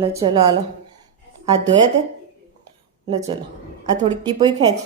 લો ચલો હાલો, હાથ ધોયા તે? લો ચલો, આ થોડીક ટીપોઈ ખેંચ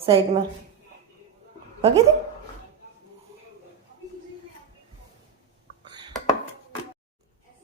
સાઈડમાં, પગે દે.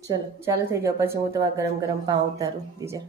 ચલો ચાલુ થઈ જાઓ, પછી હું તમારા ગરમ ગરમ પાઉં ઉતારું બીજા.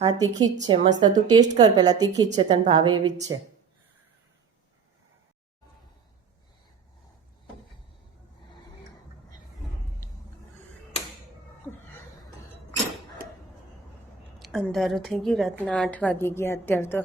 હા તીખી જ છે, મસ્ત. તું ટેસ્ટ કર પહેલાં, તીખી જ છે, તને ભાવે એવી જ છે. અંધારું થઈ ગયું, રાતના 8 વાગી ગયા. અત્યારે તો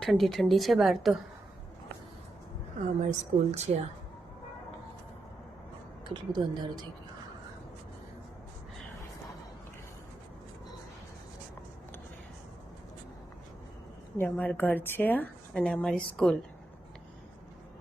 ઠંડી ઠંડી છે બહાર તો. આ અમારી સ્કૂલ છે. આ કેટલું બધું અંધારું થઈ ગયું. ને અમારું ઘર છે આ, અને અમારી સ્કૂલ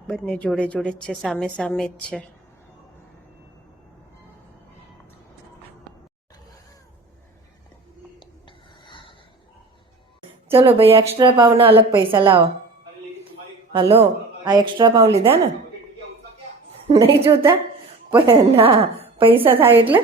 બંને જોડે જોડે જ છે, સામે સામે જ છે. ચલો ભાઈ, એક્સ્ટ્રા પાવના અલગ પૈસા લાવો. હલો, આ એક્સ્ટ્રા પાવ લીધા ને? નહીં જોતા? ના, પૈસા થાય એટલે.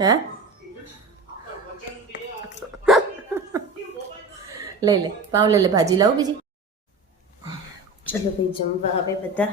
હા લઈ લે પાવ, લઈ લે. ભાજી લાવો બીજી. ચલો ભાઈ, જમવા આવે બધા.